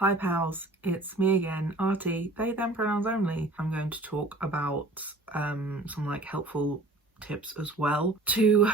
Hi pals, it's me again, Artie, they them pronouns only. I'm going to talk about some like helpful tips as well to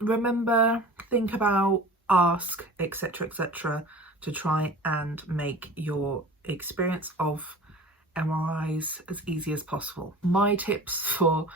remember, think about, ask, etc to try and make your experience of MRIs as easy as possible. My tips for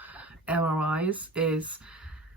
MRIs is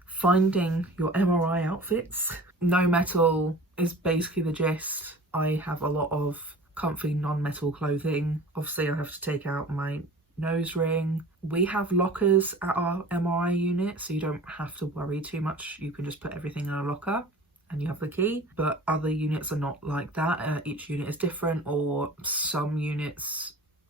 finding your MRI outfits. No metal is basically the gist. I have a lot of comfy non-metal clothing. Obviously I have to take out my nose ring. We have lockers at our MRI unit, so you don't have to worry too much. You can just put everything in a locker and you have the key, but other units are not like that. Each unit is different, or some units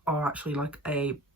are actually like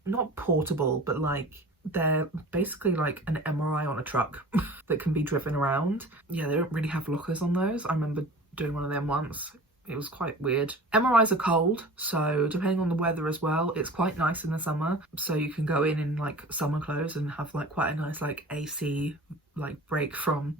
not portable, but like they're basically like an MRI on a truck that can be driven around. Yeah, they don't really have lockers on those. I remember doing one of them once. It was quite weird. MRIs are cold, so depending on the weather as well, it's quite nice in the summer. So you can go in like summer clothes and have like quite a nice like AC like break from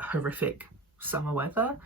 horrific summer weather.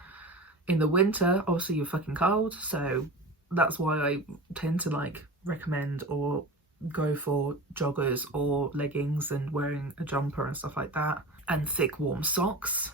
In the winter, obviously you're fucking cold, so that's why I tend to like recommend or go for joggers or leggings and wearing a jumper and stuff like that, and thick warm socks.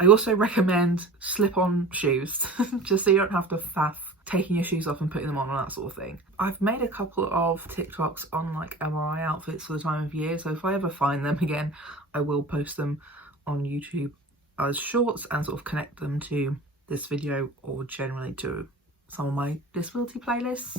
I also recommend slip-on shoes just so you don't have to faff taking your shoes off and putting them on and that sort of thing. I've made a couple of TikToks on like MRI outfits for the time of year, so if I ever find them again I will post them on YouTube as shorts and sort of connect them to this video or generally to some of my disability playlists.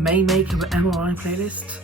May make an MRI playlist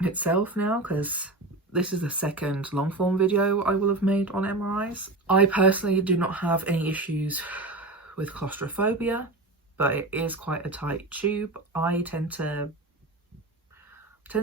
itself now, because this is the second long form video I will have made on MRIs. I personally do not have any issues with claustrophobia, but it is quite a tight tube. I tend to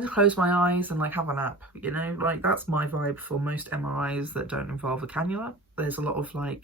close my eyes and like have a nap, you know, like that's my vibe for most MRIs that don't involve a cannula. There's a lot of like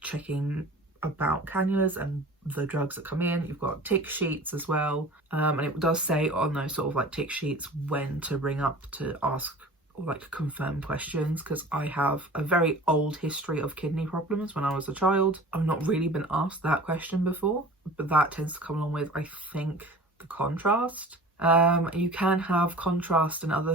checking about cannulas and the drugs that come in. You've got tick sheets as well, and it does say on those sort of like tick sheets when to ring up to ask or like confirm questions, because I have a very old history of kidney problems when I was a child. I've not really been asked that question before, but that tends to come along with, I think, the contrast. You can have contrast and other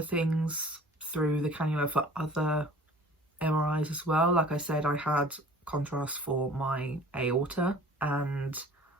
things through the cannula for other MRIs as well. Like I said, I had contrast for my aorta, and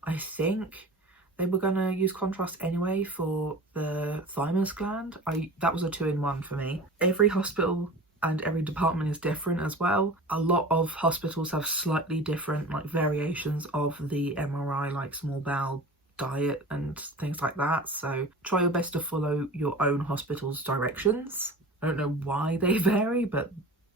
I think they were going to use contrast anyway for the thymus gland. That was a 2-in-1 for me. Every hospital and every department is different as well. A lot of hospitals have slightly different like variations of the MRI, like small bowel diet and things like that, so try your best to follow your own hospital's directions. I don't know why they vary, but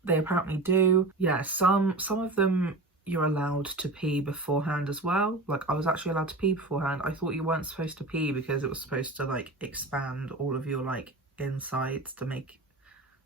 they apparently do. Yeah, some of them you're allowed to pee beforehand as well. Like I was actually allowed to pee beforehand. I thought you weren't supposed to pee because it was supposed to like expand all of your like insides to make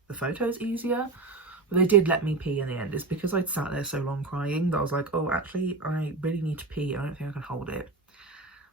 the photos easier, but they did let me pee in the end. It's because I'd sat there so long crying that I was like, oh actually I really need to pee, I don't think I can hold it.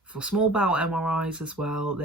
For small bowel MRIs as well,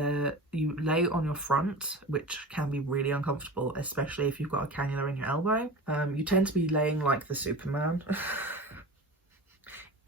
you lay on your front, which can be really uncomfortable, especially if you've got a cannula in your elbow. You tend to be laying like the Superman,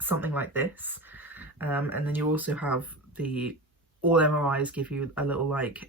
something like this. And then you also have all MRIs give you a little like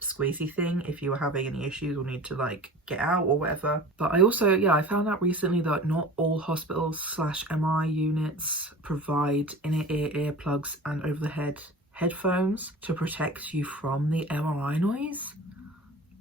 squeezy thing if you were having any issues or need to like get out or whatever. But I also, yeah, I found out recently that not all hospitals / MRI units provide inner ear earplugs and over the head headphones to protect you from the MRI noise.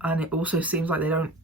And it also seems like they don't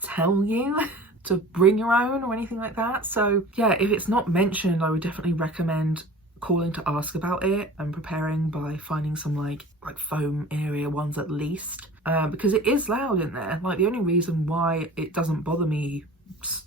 tell you to bring your own or anything like that. So yeah, if it's not mentioned, I would definitely recommend calling to ask about it and preparing by finding some like foam area ones at least, because it is loud in there. Like the only reason why it doesn't bother me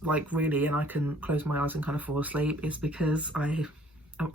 like really and I can close my eyes and kind of fall asleep is because I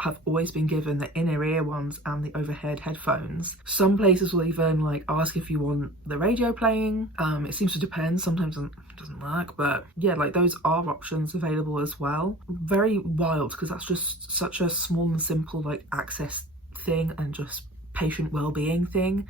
have always been given the inner ear ones and the overhead headphones. Some places will even like ask if you want the radio playing. It seems to depend, sometimes it doesn't work, but yeah, like those are options available as well. Very wild, because that's just such a small and simple like access thing and just patient well-being thing.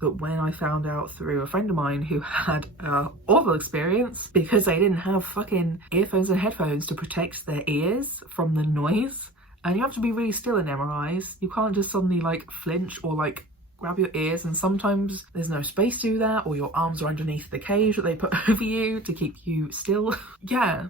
But when I found out through a friend of mine who had an awful experience because they didn't have fucking earphones and headphones to protect their ears from the noise, and you have to be really still in MRIs. You can't just suddenly like flinch or like grab your ears, and sometimes there's no space to do that, or your arms are underneath the cage that they put over you to keep you still. Yeah,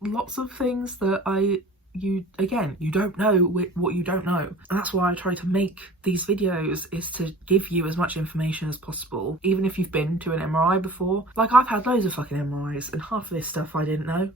lots of things that you don't know what you don't know. And that's why I try to make these videos, is to give you as much information as possible, even if you've been to an MRI before. Like I've had loads of fucking MRIs and half of this stuff I didn't know.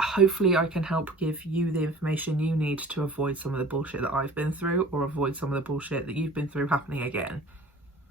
Hopefully I can help give you the information you need to avoid some of the bullshit that I've been through, or avoid some of the bullshit that you've been through happening again.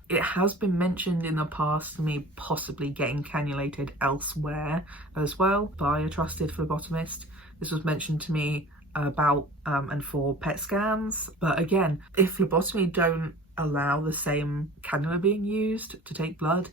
It has been mentioned in the past, me possibly getting cannulated elsewhere as well by a trusted phlebotomist. This was mentioned to me about and for PET scans, but again, if phlebotomy don't allow the same cannula being used to take blood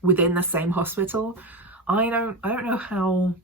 within the same hospital, I don't know how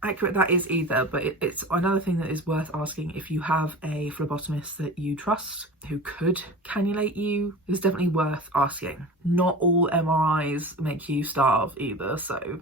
accurate that is either, but it's another thing that is worth asking. If you have a phlebotomist that you trust who could cannulate you, it's definitely worth asking. Not all MRIs make you starve either, so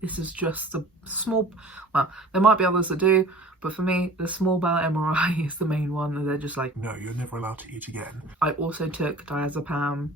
this is just a small, well, there might be others that do, but for me, the small bowel MRI is the main one, and they're just like, no, you're never allowed to eat again. I also took diazepam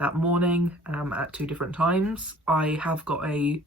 that morning at 2 different times. I have got a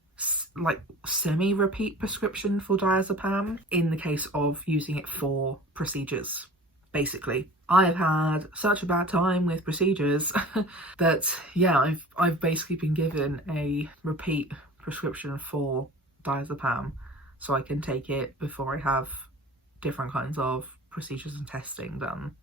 like semi-repeat prescription for diazepam in the case of using it for procedures. Basically, I've had such a bad time with procedures that yeah, I've basically been given a repeat prescription for diazepam so I can take it before I have different kinds of procedures and testing done.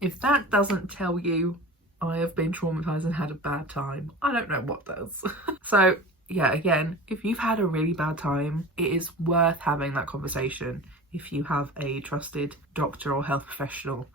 If that doesn't tell you I have been traumatized and had a bad time, I don't know what does. So yeah, again, if you've had a really bad time, it is worth having that conversation if you have a trusted doctor or health professional,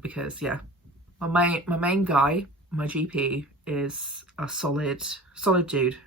because yeah, my main guy, my GP, is a solid dude,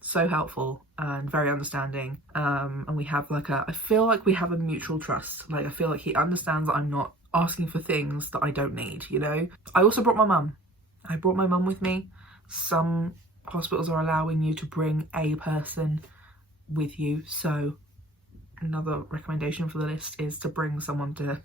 so helpful and very understanding, and we have like I feel like we have a mutual trust. Like I feel like he understands that I'm not asking for things that I don't need, you know. I also brought my mum. I brought my mum with me. Some hospitals are allowing you to bring a person with you, so another recommendation for the list is to bring someone to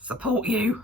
support you.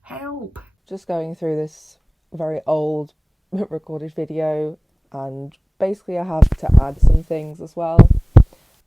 Help. Just going through this very old recorded video, and basically I have to add some things as well.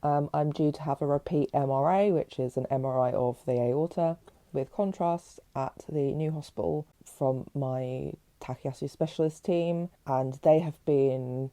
I'm due to have a repeat MRI, which is an MRI of the aorta with contrast at the new hospital from my Takayasu specialist team, and they have been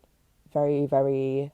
very, very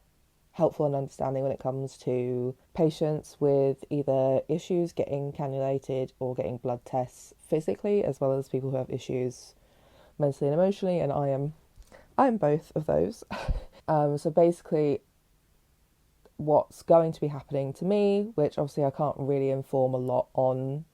helpful and understanding when it comes to patients with either issues getting cannulated or getting blood tests physically, as well as people who have issues mentally and emotionally, and I'm both of those. So basically what's going to be happening to me, which obviously I can't really inform a lot on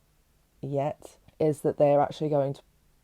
yet, is that they're actually going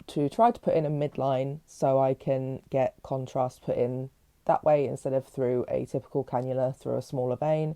to try to put in a midline so I can get contrast put in that way instead of through a typical cannula through a smaller vein.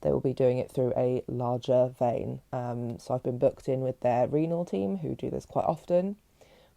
They will be doing it through a larger vein. So I've been booked in with their renal team, who do this quite often,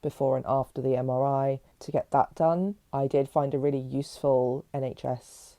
before and after the MRI, to get that done. I did find a really useful NHS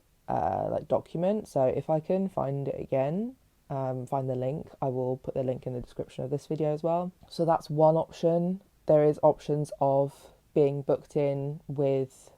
document, so if I can find it again, find the link, I will put the link in the description of this video as well. So that's one option. There is options of being booked in with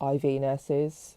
IV nurses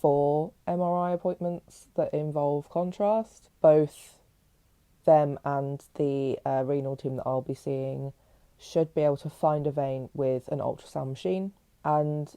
for MRI appointments that involve contrast. Both them and the renal team that I'll be seeing should be able to find a vein with an ultrasound machine. And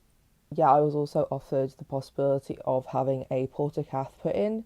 yeah, I was also offered the possibility of having a portacath put in.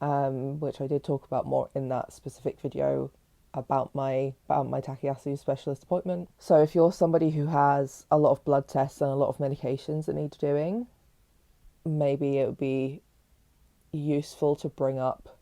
which I did talk about more in that specific video about my Takayasu specialist appointment. So if you're somebody who has a lot of blood tests and a lot of medications that need doing, maybe it would be useful to bring up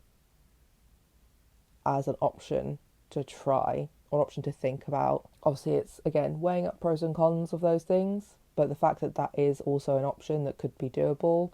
as an option to try, or an option to think about. Obviously, it's, again, weighing up pros and cons of those things, but the fact that that is also an option that could be doable.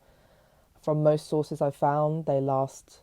From most sources I've found, they last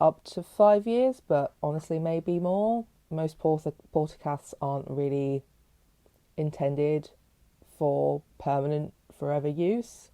up to 5 years, but honestly maybe more. Most portacaths aren't really intended for permanent forever use,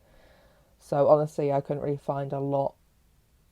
so honestly I couldn't really find a lot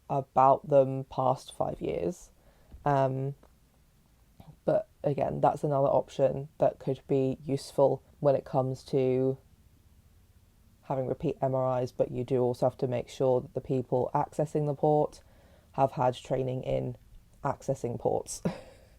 about them past 5 years. But again, that's another option that could be useful when it comes to having repeat MRIs, but you do also have to make sure that the people accessing the port have had training in accessing ports.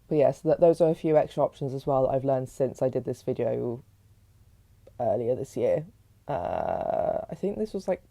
But yes, those are a few extra options as well that I've learned since I did this video earlier this year. I think this was like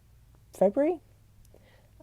February,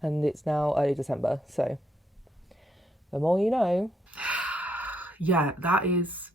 and it's now early December, so the more you know. Yeah, that's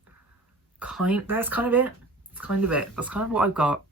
kind of it. That's kind of what I've got.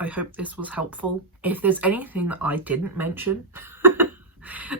I hope this was helpful. If there's anything that I didn't mention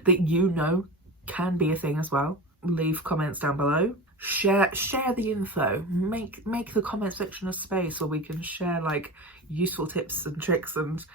that you know can be a thing as well, leave comments down below. Share the info. Make the comment section a space where we can share like useful tips and tricks and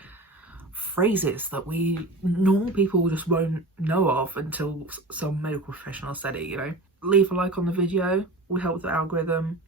phrases that we normal people just won't know of until some medical professional said it, you know. Leave a like on the video, will help the algorithm.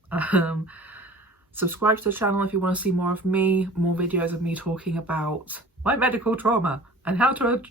Subscribe to the channel if you want to see more of me, more videos of me talking about my medical trauma and how to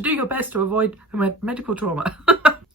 do your best to avoid medical trauma.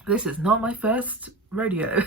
This is not my first rodeo.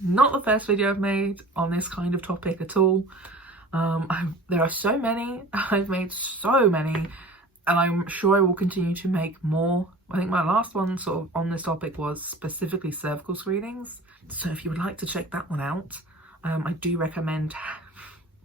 Not the first video I've made on this kind of topic at all. There are so many. I've made so many, and I'm sure I will continue to make more. I think my last one sort of on this topic was specifically cervical screenings, so if you would like to check that one out, I do recommend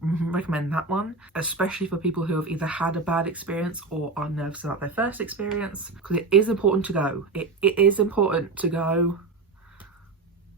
that one, especially for people who have either had a bad experience or are nervous about their first experience, because it is important to go. It is important to go,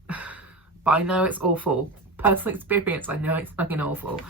but I know it's awful. Personal experience, I know it's fucking awful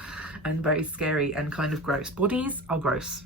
and very scary and kind of gross. Bodies are gross.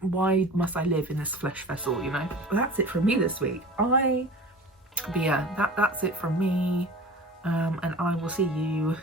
Why must I live in this flesh vessel, you know? But that's it from me this week. But yeah, that's it from me. And I will see you.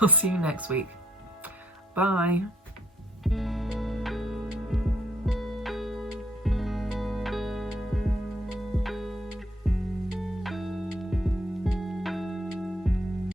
I'll see you next week. Bye.